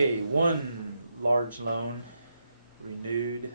Okay, one large loan renewed,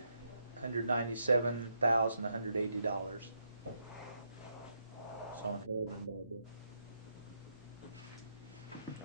$197,180.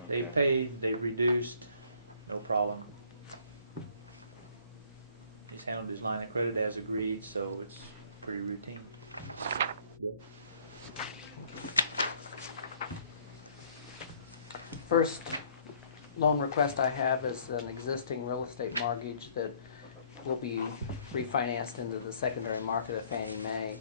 They paid, they reduced, no problem. He's handled his line of credit as agreed, so it's pretty routine. First loan request I have is an existing real estate mortgage that will be refinanced into the secondary market of Fannie Mae.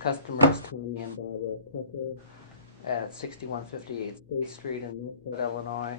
Customers Tony and Barbara Tucker at 6158 State Street in Milford, Illinois.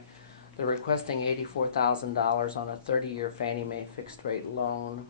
They're requesting $84,000 on a 30-year Fannie Mae fixed-rate loan.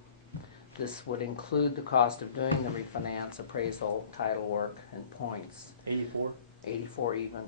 This would include the cost of doing the refinance, appraisal, title work, and points. 84? 84 even.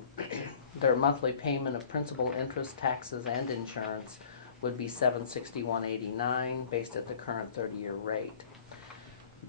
Their monthly payment of principal, interest, taxes, and insurance would be $761.89 based at the current 30-year rate.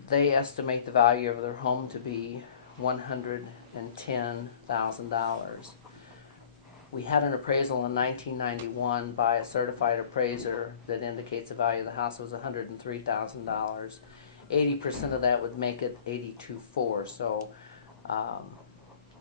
They estimate the value of their home to be $110,000. We had an appraisal in 1991 by a certified appraiser that indicates the value of the house was $103,000. 80% of that would make it $82,400. So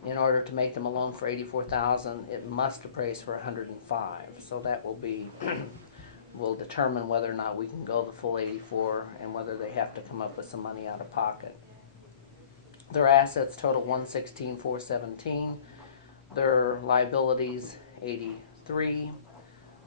in order to make them a loan for $84,000, it must appraise for $105,000. So that will be will determine whether or not we can go the full $84,000 and whether they have to come up with some money out of pocket. Their assets total $116,417. Their liabilities $83,000.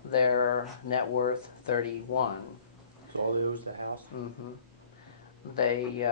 Their net worth $31,000. So all they owe is the house? Mm-hmm. They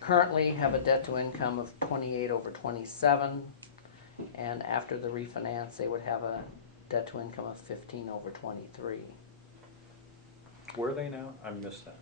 currently have a debt to income of 28/27, and after the refinance they would have a debt to income of 15/23. Where are they now? I missed that.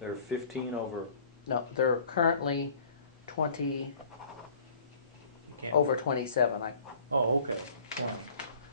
They're 15 over. No, they're currently 20/27. Oh, okay. Yeah.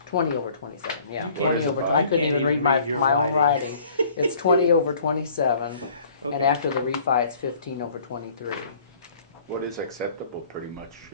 20/27. Yeah, What 20 is it over. by? I couldn't even read my own writing. It's 20/27, and after the refi, it's 15/23. What is acceptable, pretty much?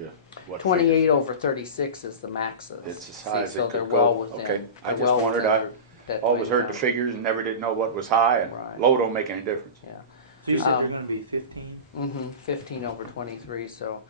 What 28/36 is the maxes. It's as high as so it they're could well go. within. Okay, I they're just well wondered. within I their debt to always heard the income. figures and never did know what was high, and Right. low don't make any difference. Yeah. So you said they're going to be 15? Mm-hmm. 15/23. So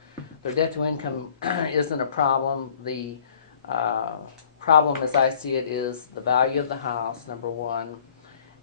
their debt to income isn't a problem. The problem, as I see it, is the value of the house, number one.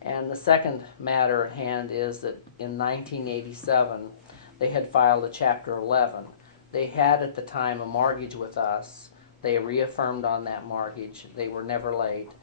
And the second matter at hand is that in 1987, they had filed a Chapter 11. They had at the time a mortgage with us. They reaffirmed on that mortgage. They were never late.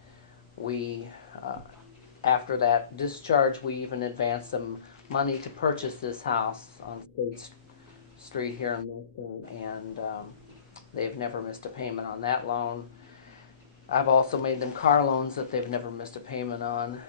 We, after that discharge, we even advanced them money to purchase this house on State Street here in Milford, and they've never missed a payment on that loan. I've also made them car loans that they've never missed a payment on,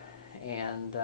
and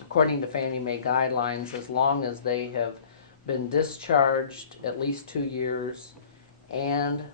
according to Fannie Mae guidelines, as long as they have been discharged at least 2 years and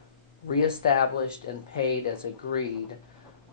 reestablished and paid as agreed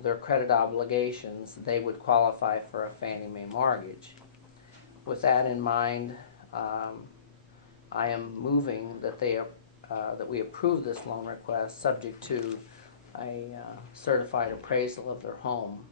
their credit obligations, they would qualify for a Fannie Mae mortgage. With that in mind, I am moving that that we approve this loan request subject to a certified appraisal of their home.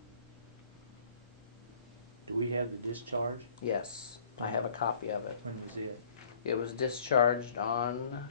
Do we have the discharge? Yes, I have a copy of it. When was it? It was discharged on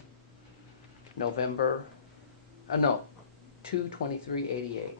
November, 2/23/88.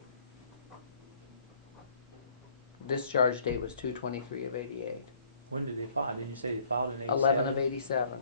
Discharge date was 2/23/88. When did they file? Didn't you say they filed in 87? 11/87.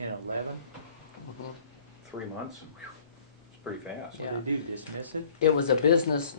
In 11? Mm-hmm. 3 months? It's pretty fast. So Yeah. they do dismiss it? It was a business,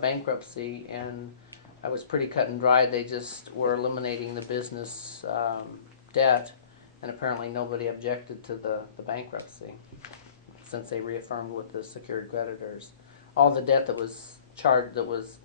bankruptcy, and I was pretty cut and dry. They just were eliminating the business debt, and apparently nobody objected to the bankruptcy since they reaffirmed with the secured creditors. All the debt that was charged, that was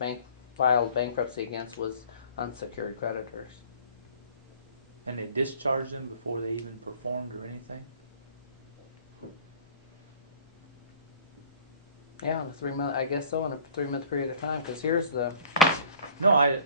filed bankruptcy against, was unsecured creditors. And they discharged them before they even performed or anything? Yeah, in a 3 month, I guess so, in a 3 month period of time. Because here's the. No, I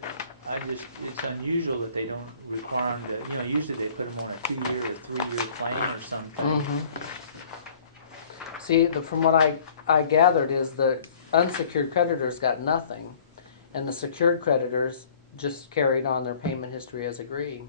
just, it's unusual that they don't require them to, usually they put them on a 2-year or 3-year plan or something. Mm-hmm. See, from what I gathered is that unsecured creditors got nothing, and the secured creditors just carried on their payment history as agreed,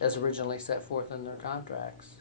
as originally set forth in their contracts.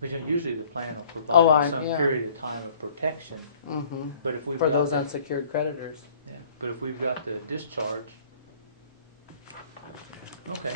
But usually the plan will Oh, provide some yeah. period of time of protection, Mm-hmm. but if we've For got those the- unsecured creditors. yeah, but if we've got the discharge, okay,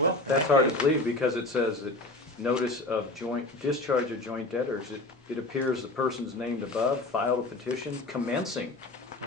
well. That's hard to believe because it says that notice of joint, discharge of joint debtors. It appears the persons named above filed a petition commencing Yeah,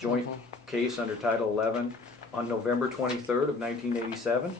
joint Mhm. case under Title 11 on November 23rd of 1987.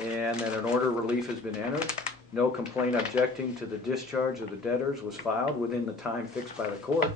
And that an order of relief has been entered. No complaint objecting to the discharge of the debtors was filed within the time fixed by the court.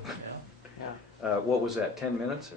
yeah. Yeah. What was that, 10 minutes?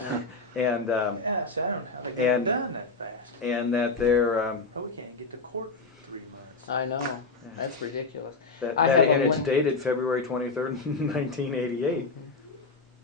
Yeah. And, Yeah, so I don't know how they get it and- done that fast. and that they're, Oh, we can't get to court for 3 months. I know. That's ridiculous. that, I have a and it's link. dated February 23rd, 1988.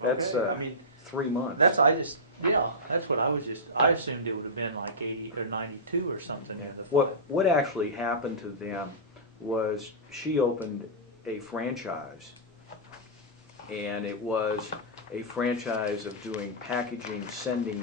That's, Okay, I mean, 3 months. that's, that's what I assumed it would have been like 80 or 92 or something in the. What actually happened to them was she opened a franchise, and it was a franchise of doing packaging, sending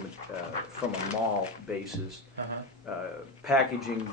from a mall basis, Uh-huh. packaging,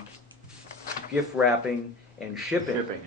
gift wrapping, and shipping. Shipping.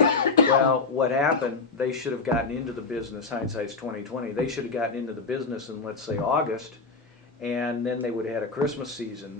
Well, what happened, they should have gotten into the business, hindsight's 20/20, they should have gotten into the business in, let's say, August, and then they would have had a Christmas season.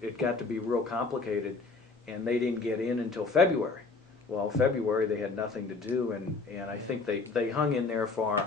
It got to be real complicated, and they didn't get in until February. Well, February, they had nothing to do, and I think they hung in there for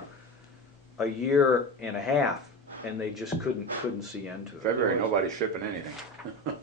a year and a half, and they just couldn't see into it. February, nobody's shipping anything.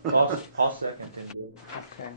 I'll second it. Okay.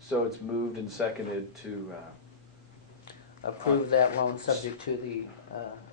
So it's moved and seconded to, Approve that loan subject to the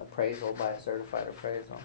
appraisal by a certified appraisal.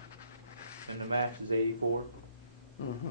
And the max is 84. Mm-hmm.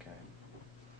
okay.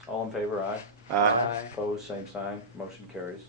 All in favor, aye? Aye. Opposed, same sign, motion carries.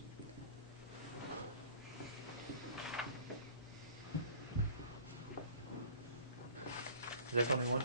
Is that only one?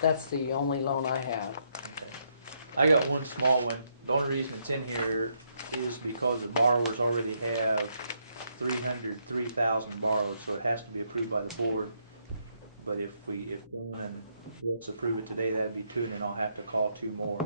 That's the only loan I have. I got one small one. The only reason it's in here is because the borrowers already have 303,000 borrowed, so it has to be approved by the board. But if Dylan and let's approve it today, that'd be 2, and then I'll have to call 2 more.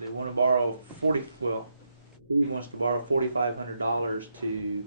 They want to borrow he wants to borrow $4,500 to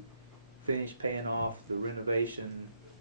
finish paying off the renovation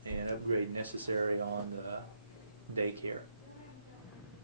and upgrade necessary on the daycare.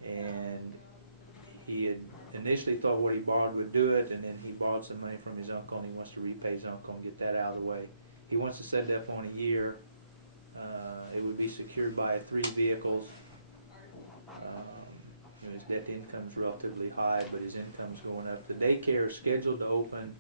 And he had initially thought what he borrowed would do it, and then he borrowed some money from his uncle, and he wants to repay his uncle and get that out of the way. He wants to set that on a year. It would be secured by 3 vehicles. His debt to income's relatively high, but his income's going up. The daycare is scheduled to open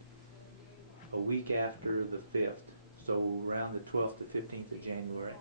a week after the 5th, so around the 12th to 15th of January.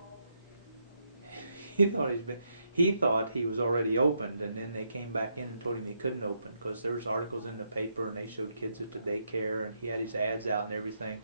He thought he was already opened, and then they came back in and told him he couldn't open because there was articles in the paper and they showed kids at the daycare, and he had his ads out and everything,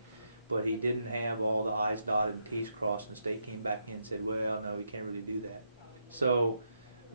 but he didn't have all the I's dotted and T's crossed, and the state came back in and said, well, no, we can't really do that. So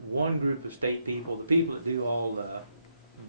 one group of state people, the people that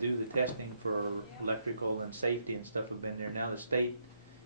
do the testing for electrical and safety and stuff have been there. Now the state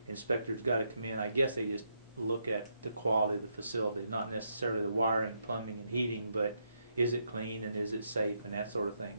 inspector's got to come in. I guess they just look at the quality of the facility, not necessarily the wiring, plumbing, and heating, but is it clean and is it safe and that sort of thing.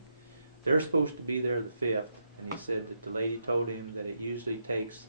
They're supposed to be there the 5th, and he said that the lady told him that it usually takes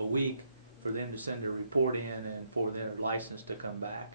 a week for them to send a report in and for their license to come back.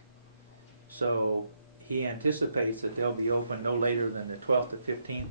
So he anticipates that they'll be open no later than the 12th to 15th.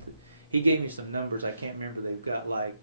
He gave me some numbers. I can't remember. They've got like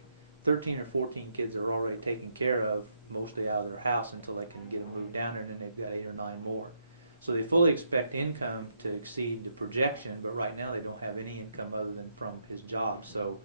13 or 14 kids that are already taken care of, mostly out of their house until they can get them moved down there, and then they've got 8 or 9 more. So they fully expect income to exceed the projection, but right now they don't have any income other than from his job. So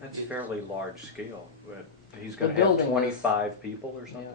That's fairly large scale. He's The gonna have building is- 25 people or something?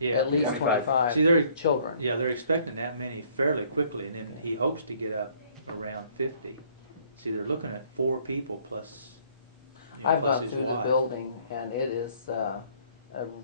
yeah, At least 25. 25 See, they're- children. yeah, they're expecting that many fairly quickly, and then he hopes to get up around 50. See, they're looking at 4 people plus. I've plus gone his through the wife. building, and it is a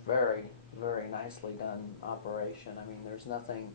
very, very nicely done operation. I mean, there's nothing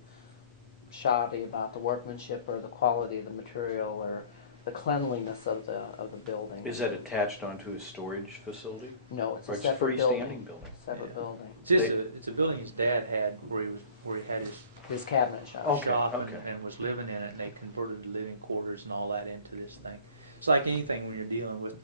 shoddy about the workmanship or the quality of the material or the cleanliness of the building. Is that attached onto his storage facility? No, it's Or a it's separate freestanding building. building? Separate Yeah. building. It's a building his dad had where he had his His cabinet shop. Okay, shop okay. and was living in it, and they converted the living quarters and all that into this thing. It's like anything when you're dealing with,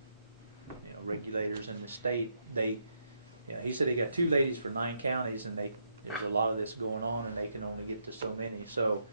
regulators in the state, he said they got 2 ladies for 9 counties, and there's a lot of this going on, and they can only get to so many. So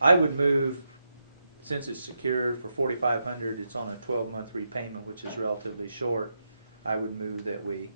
I would move, since it's secured for $4,500, it's on a 12-month repayment, which is relatively short. I would move that we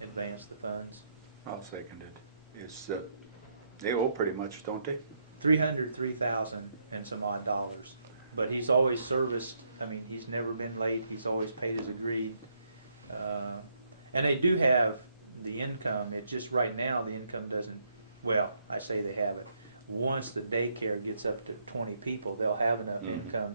advance the funds. I'll second it. It's, they owe pretty much, don't they? $303,000 and some odd dollars. But he's always serviced, he's never been late, he's always paid as agreed. And they do have the income, it just right now the income doesn't, well, I say they have it. Once the daycare gets up to 20 people, they'll have enough income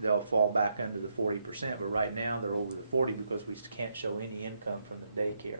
they'll fall back under the 40%, but right now they're over the 40 because we can't show any income from the daycare.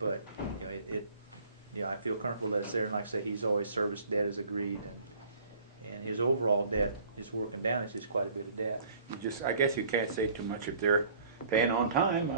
But, I feel comfortable that it's there, and like I say, he's always serviced debt as agreed, and his overall debt is working down, it's just quite a bit of debt. I guess you can't say too much if they're paying on time,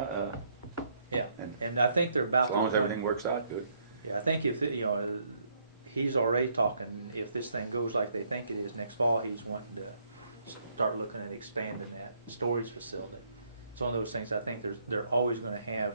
Yeah, and I think they're about. as long as everything works out good. Yeah, I think if, he's already talking, if this thing goes like they think it is next fall, he's wanting to start looking at expanding that storage facility. It's one of those things, I think they're always gonna have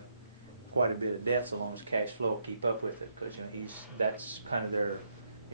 quite a bit of debt so long as cash flow will keep up with it, because, that's kind of their,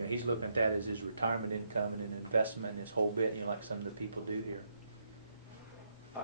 he's looking at that as his retirement income and an investment in his whole bit, like some of the people do here.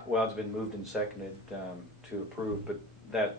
Well, it's been moved and seconded to approve, but that,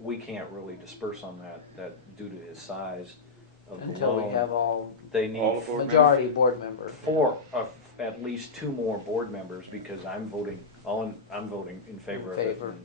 we can't really disperse on that due to his size of the Until loan. we have all They need All the board majority board members. at least 2 more board members, because I'm voting in favor of it. favor. And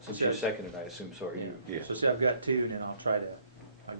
since you seconded, I assume so are you. Yeah. So see, I've got 2, and then I'll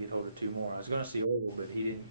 get hold of 2 more. I was gonna see Oral, but he didn't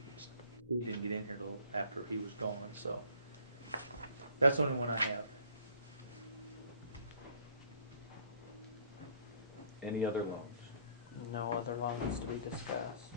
get in here till after he was gone, so. That's the only one I have. Any other loans? No other loans to be discussed.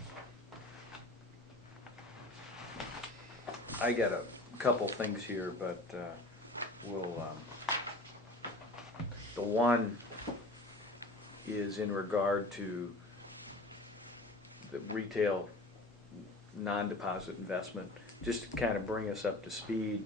I got a couple things here, but we'll, the one is in regard to the retail non-deposit investment, just to kind of bring us up to speed.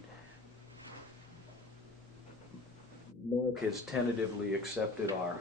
Mark has tentatively accepted our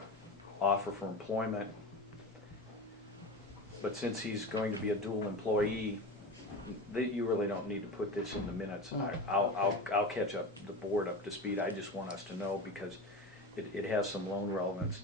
offer for employment, but since he's going to be a dual employee, you really don't need to put this in the minutes. I'll catch up the board up to speed. I just want us to know because it has some loan relevance.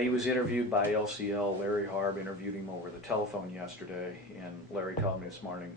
He was interviewed by LCL. Larry Harb interviewed him over the telephone yesterday, and Larry called me this morning.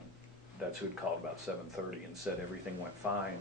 That's who had called about 7:30 and said everything went fine.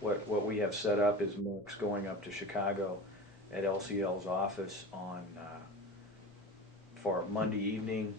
What we have set up is Mark's going up to Chicago at LCL's office for Monday evening,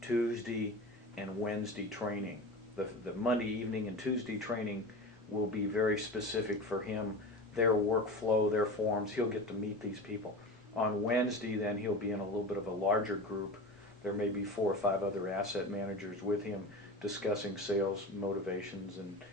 Tuesday, and Wednesday training. The Monday evening and Tuesday training will be very specific for him, their workflow, their forms. He'll get to meet these people. On Wednesday, then, he'll be in a little bit of a larger group. There may be 4 or 5 other asset managers with him discussing sales motivations and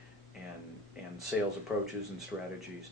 sales approaches and strategies.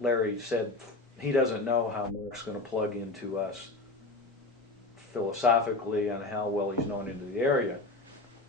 Larry said he doesn't know how Mark's going to plug into us philosophically on how well he's known into the area.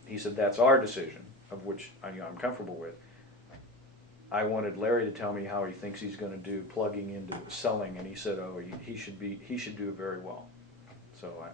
He said that's our decision, of which I'm comfortable with. I wanted Larry to tell me how he thinks he's going to do plugging into selling, and he said, "Oh, he should do it very well." So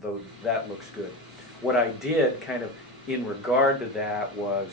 though that looks good. What I did kind of in regard to that was,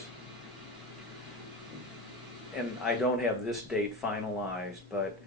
and I don't have this date finalized, but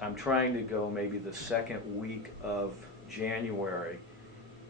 I'm trying to go maybe the second week of January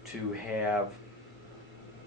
to have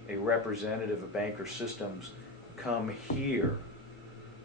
a representative of Banker Systems come here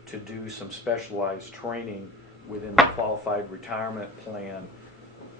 to do some specialized training within the qualified retirement plan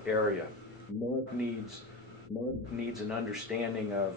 area. Mark needs an understanding of,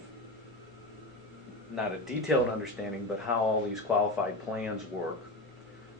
not a detailed understanding, but how all these qualified plans work,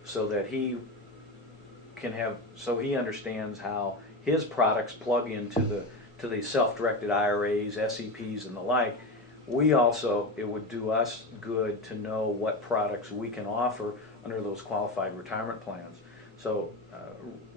so that he understands how his products plug into the self-directed IRAs, SEPs, and the like, we also, it would do us good to know what products we can offer under those qualified retirement plans. So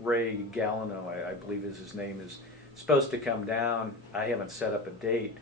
Ray Gallino, I believe is his name, is supposed to come down. I haven't set up a date,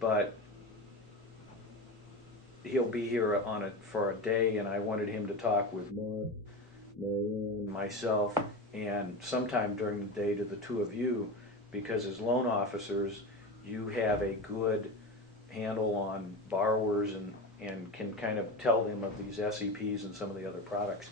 but he'll be here on it for a day, and I wanted him to talk with Mark, Marianne, myself, and sometime during the day to the two of you, because as loan officers, you have a good handle on borrowers and can kind of tell them of these SEPs and some of the other products.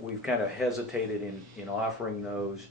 We've kind of hesitated in offering those.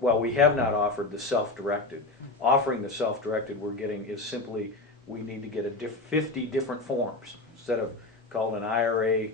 Well, we have not offered the self-directed. Offering the self-directed we're getting is simply, we need to get 50 different forms. Instead of called an IRA,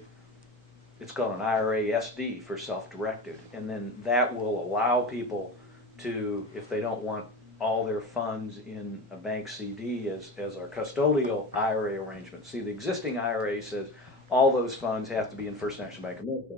it's called an IRA SD for self-directed. And then that will allow people to, if they don't want all their funds in a bank CD as our custodial IRA arrangement. See, the existing IRA says all those funds have to be in First National Bank of America.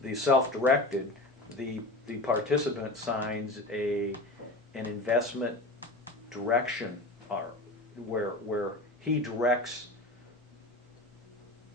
The self-directed, the participant signs an investment direction, where he directs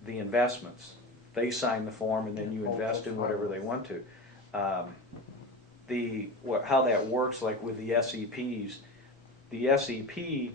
the investments. They sign the form and then you invest in whatever they want to. How that works, like with the SEPs, the SEP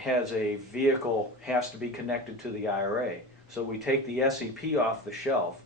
has a vehicle, has to be connected to the IRA. So we take the SEP off the shelf,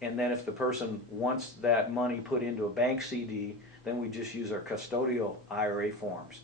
and then if the person wants that money put into a bank CD, then we just use our custodial IRA forms.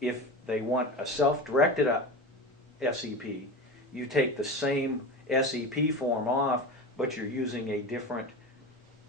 If they want a self-directed SEP, you take the same SEP form off, but you're using a different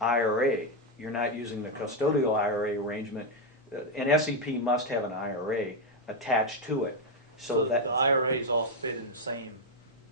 IRA. You're not using the custodial IRA arrangement. An SEP must have an IRA attached to it. So that the IRAs all fit in the same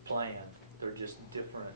plan. They're just different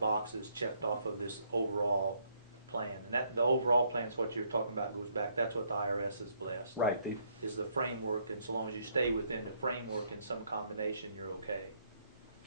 boxes checked off of this overall plan. And that the overall plan is what you're talking about, goes back. That's what the IRS has blessed. Right. Is the framework, and so long as you stay within the framework in some combination, you're okay.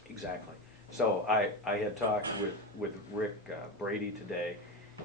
Exactly. So I had talked with Rick Brady today,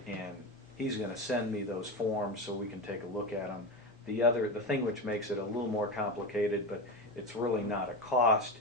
and he's going to send me those forms so we can take a look at them. The thing which makes it a little more complicated, but it's really not a cost,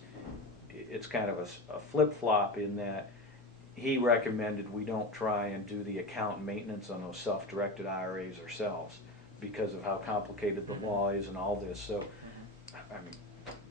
it's kind of a flip-flop in that he recommended we don't try and do the account maintenance on those self-directed IRAs ourselves because of how complicated the law is and all this. So, I mean,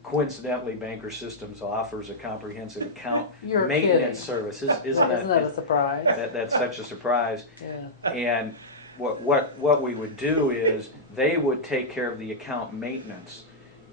coincidentally, Banker Systems offers a comprehensive account maintenance service. Isn't that a surprise? That's such a surprise. Yeah. And what we would do is they would take care of the account maintenance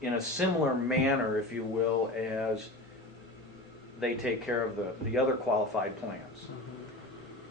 in a similar manner, if you will, as they take care of the other qualified plans.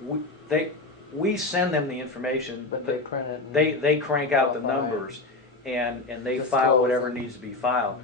Mm-hmm. We send them the information, but they print it. They crank out the numbers, and they file whatever needs to be filed.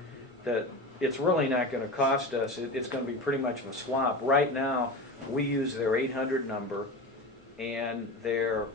It's really not going to cost us. It's going to be pretty much of a swap. Right now, we use their 800 number and their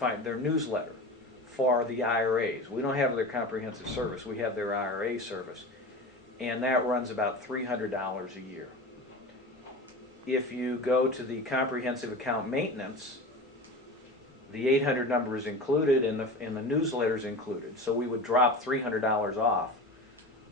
newsletter for the IRAs. We don't have their comprehensive service. We have their IRA service, and that runs about $300 a year. If you go to the comprehensive account maintenance, the 800 number is included and the newsletter is included. So we would drop $300 off.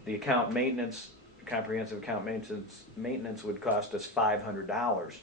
The account maintenance, comprehensive account maintenance would cost us $500.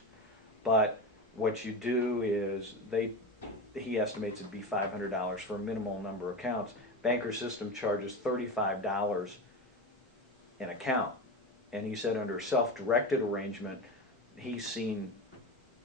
But what you do is he estimates it'd be $500 for a minimal number of accounts. Banker System charges $35 an account. And he said under a self-directed arrangement, he's seen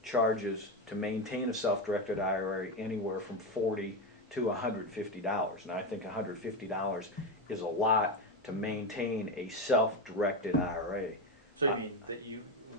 charges to maintain a self-directed IRA anywhere from $40 to $150. And I think $150 is a lot to maintain a self-directed IRA. So you mean that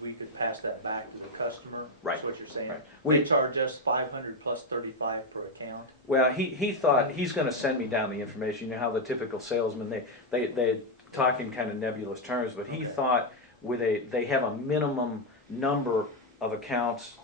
we could pass that back to the customer? Right. That's what you're saying? Right. They charge us $500 plus $35 per account? Well, he thought he's going to send me down the information. You know how the typical salesman, they talk in kind of nebulous terms, but he thought they have a minimum number of accounts.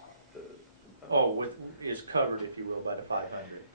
Is covered, if you will, by the 500.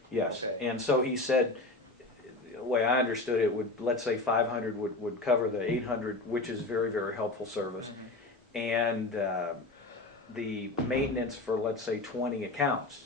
Yes, okay. And so he said, the way I understood it, let's say 500 would cover the 800, which is very, very helpful service, and the maintenance for, let's say, 20 accounts.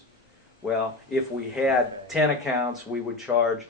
Well, if we had 10 accounts, we would charge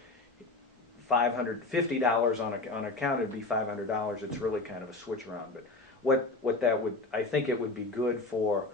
$50 on an account, it'd be $500. It's really kind of a switch around. But what that would, I think it would be good for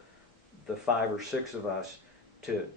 the 5 or 6 of us to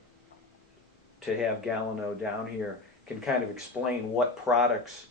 have Galano down here, can kind of explain what products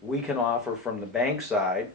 we can offer from the bank side.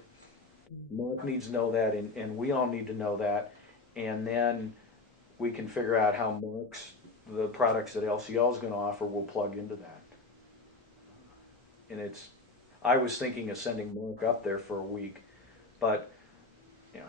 Mark needs to know that, and we all need to know that, and then we can figure out how the products that LCL is going to offer will plug into that. And I was thinking of sending Mark up there for a week, but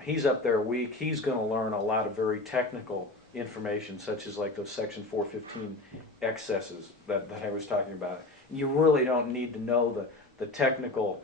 he's up there a week, he's going to learn a lot of very technical information, such as like those section 415 excesses that I was talking about. You really don't need to know the technical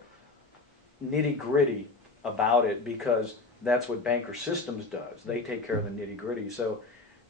nitty gritty about it, because that's what Banker Systems does. They take care of the nitty gritty. So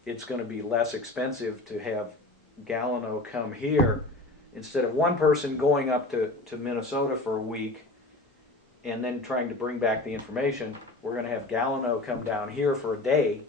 it's going to be less expensive to have Galano come here instead of one person going up to Minnesota for a week and then trying to bring back the information. We're going to have Galano come down here for a day,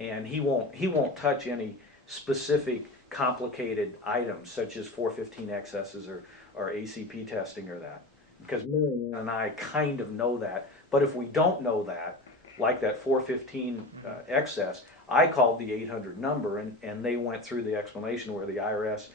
and he won't touch any specific complicated items such as 415 excesses or ACP testing or that, because Marianne and I kind of know that. But if we don't know that, like that 415 excess, I called the 800 number, and they went through the explanation where the IRS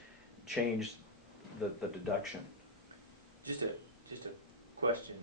changed the deduction. Just a question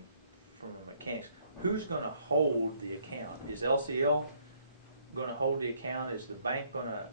from the mechanics. Who's going to hold the account? Is LCL going to hold the account? Is the bank going to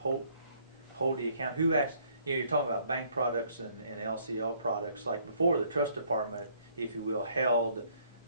hold the account? Who actually, you're talking about bank products and LCL products. Like before, the trust department, if you will, held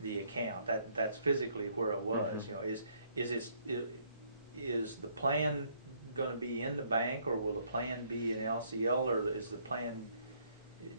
the account. That's physically where it was. Mm-hmm. Is the plan going to be in the bank, or will the plan be in LCL, or is the plan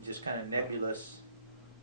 just kind of nebulous?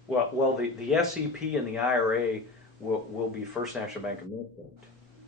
Well, the SEP and the IRA will be First National Bank of Minnesota.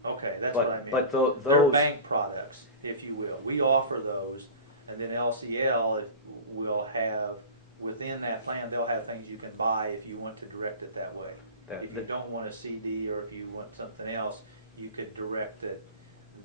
Okay, that's what I mean. But those they're bank products, if you will. We offer those, and then LCL will have, within that plan, they'll have things you can buy if you want to direct it that way. If you don't want a CD, or if you want something else, you could direct it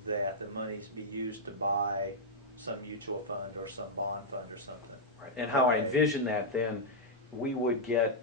that the monies be used to buy some mutual fund or some bond fund or something. Right. And how I envision that, then we would get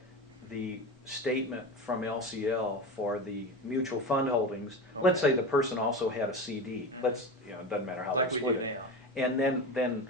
the statement from LCL for the mutual fund holdings. Okay. Let's say the person also had a CD. Let's, it doesn't matter how they split it. Now. And then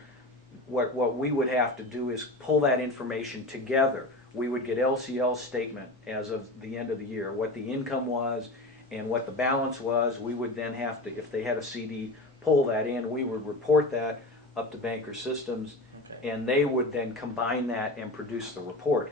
what we would have to do is pull that information together. We would get LCL's statement as of the end of the year, what the income was and what the balance was. We would then have to, if they had a CD, pull that in. We would report that up to Banker Systems, okay, and they would then combine that and produce the report.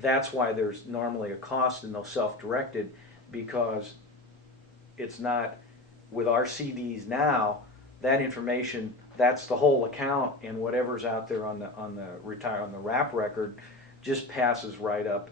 That's why there's normally a cost in those self-directed, because it's not, with our CDs now, that information, that's the whole account, and whatever's out there on the wrap record just passes right up,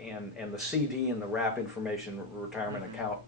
and the CD and the wrap information retirement account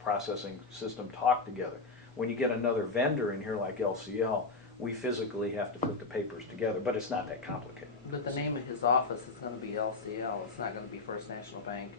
processing system talk together. When you get another vendor in here like LCL, we physically have to put the papers together, but it's not that complicated. But the name of his office is going to be LCL. It's not going to be First National Bank.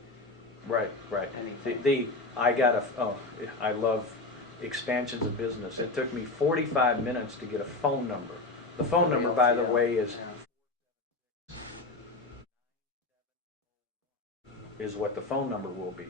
Right. I love expansions of business. It took me 45 minutes to get a phone number. The phone number, by the way, is what the phone number will be.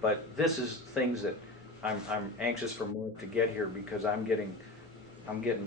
But this is things that I'm anxious for Mark to get here, because I'm getting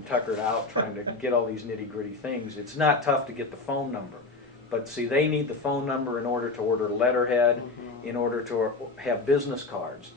tuckered out trying to get all these nitty-gritty things. It's not tough to get the phone number, but see, they need the phone number in order to order letterhead, mm-hmm, in order to have business cards.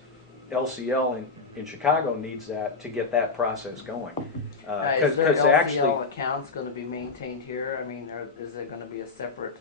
LCL in Chicago needs that to get that process going. Is their LCL accounts going to be maintained here? I mean, is it going to be a separate?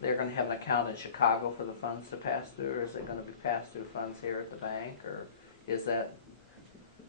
They're going to have an account in Chicago for the funds to pass through, or is it going to be passed through funds here at the bank, or is that?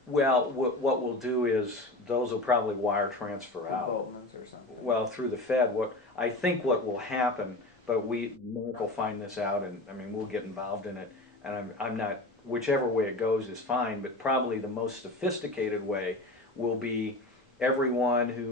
Well, what we'll do is those will probably wire transfer out. Boatman's or something. Well, through the Fed. I think what will happen, but Mark will find this out, and I mean, we'll get involved in it. And I'm not, whichever way it goes is fine, but probably the most sophisticated way will be everyone who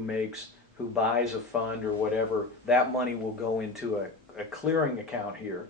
buys a fund or whatever, that money will go into a clearing account here,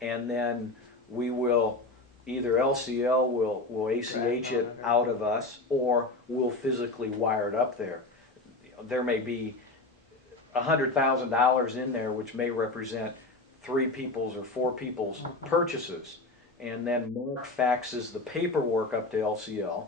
and then we will, either LCL will ACH it out of us, or we'll physically wire it up there. There may be $100,000 in there, which may represent 3 people's or 4 people's purchases. And then Mark faxes the paperwork up to LCL,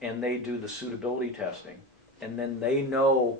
and they do the suitability testing. And then they know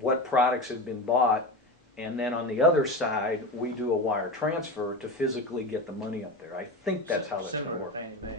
what products have been bought, and then on the other side, we do a wire transfer to physically get the money up there. I think that's how that's gonna Similar work. to Fannie Mae.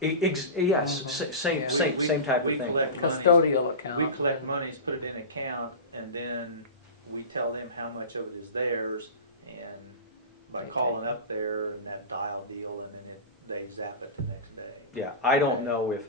Yes, same, Yeah. same type We of thing. collect monies- Custodial account. We collect monies, put it in an account, and then we tell them how much of it is theirs, and by They calling take it. up there and that dial deal, and then they zap it the next day. Yeah, I don't know if,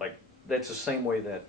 like, that's the same way that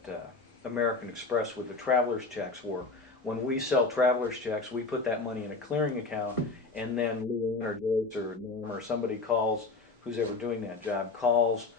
American Express with the traveler's checks work. When we sell traveler's checks, we put that money in a clearing account, and then Luann or Joyce or Norm or somebody calls, who's ever doing that job, calls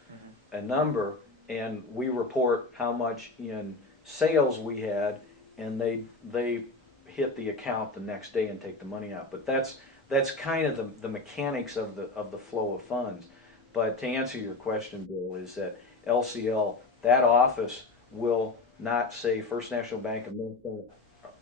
a number, and we report how much in sales we had, and they hit the account the next day and take the money out. But that's kind of the mechanics of the flow of funds. But to answer your question, Bill, is that LCL, that office will not say First National Bank of Minnesota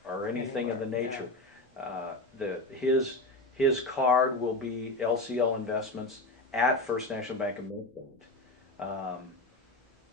or anything of the nature. His card will be LCL Investments at First National Bank of Minnesota.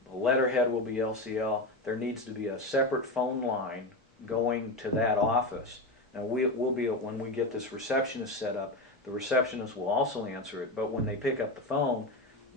The letterhead will be LCL. There needs to be a separate phone line going to that office. Now we'll be, when we get this receptionist set up, the receptionist will also answer it, but when they pick up the phone,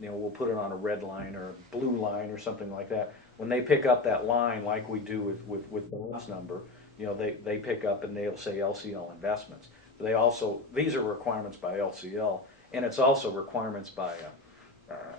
you know, we'll put it on a red line or a blue line or something like that. When they pick up that line, like we do with Bob's number, you know, they pick up and they'll say LCL Investments. They also, these are requirements by LCL, and it's also requirements by,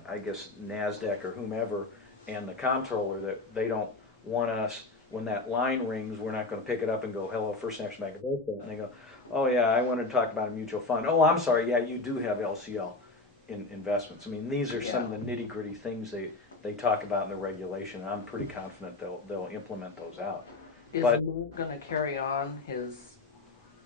I guess, NASDAQ or whomever, and the comptroller, that they don't want us, when that line rings, we're not gonna pick it up and go, hello, First National Bank of Minnesota, and they go, oh yeah, I wanted to talk about a mutual fund. Oh, I'm sorry, yeah, you do have LCL investments. I mean, these are some of the nitty-gritty things they talk about in the regulation, and I'm pretty confident they'll implement those out. Is But- Luke gonna carry on his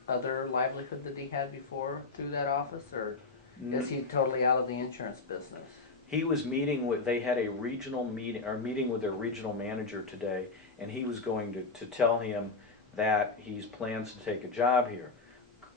other livelihood that he had before through that office, or is he totally out of the insurance business? He was meeting with, they had a regional meeting, or meeting with their regional manager today, and he was going to tell him that he plans to take a job here.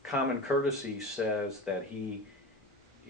Common courtesy says that he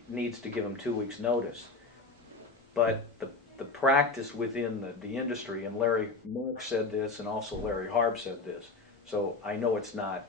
needs to give him 2 weeks' notice. But the practice within the industry, and Larry Mark said this, and also Larry Harb said this, so I know it's not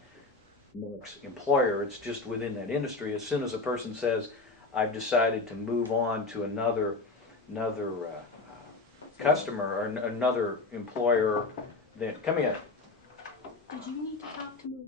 Mark's employer, it's just within that industry. As soon as a person says, I've decided to move on to another customer or another employer, then, come here. Did you need to talk to me?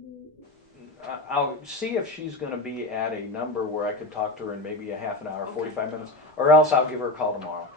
I'll see if she's gonna be at a number where I could talk to her in maybe a half an hour, 45 minutes, or else I'll give her a call tomorrow.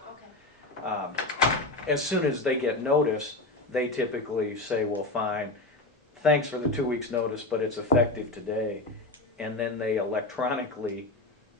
Okay. As soon as they get notice, they typically say, well, fine, thanks for the 2 weeks' notice, but it's effective today. And then they electronically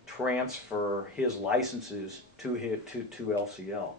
transfer his licenses to LCL.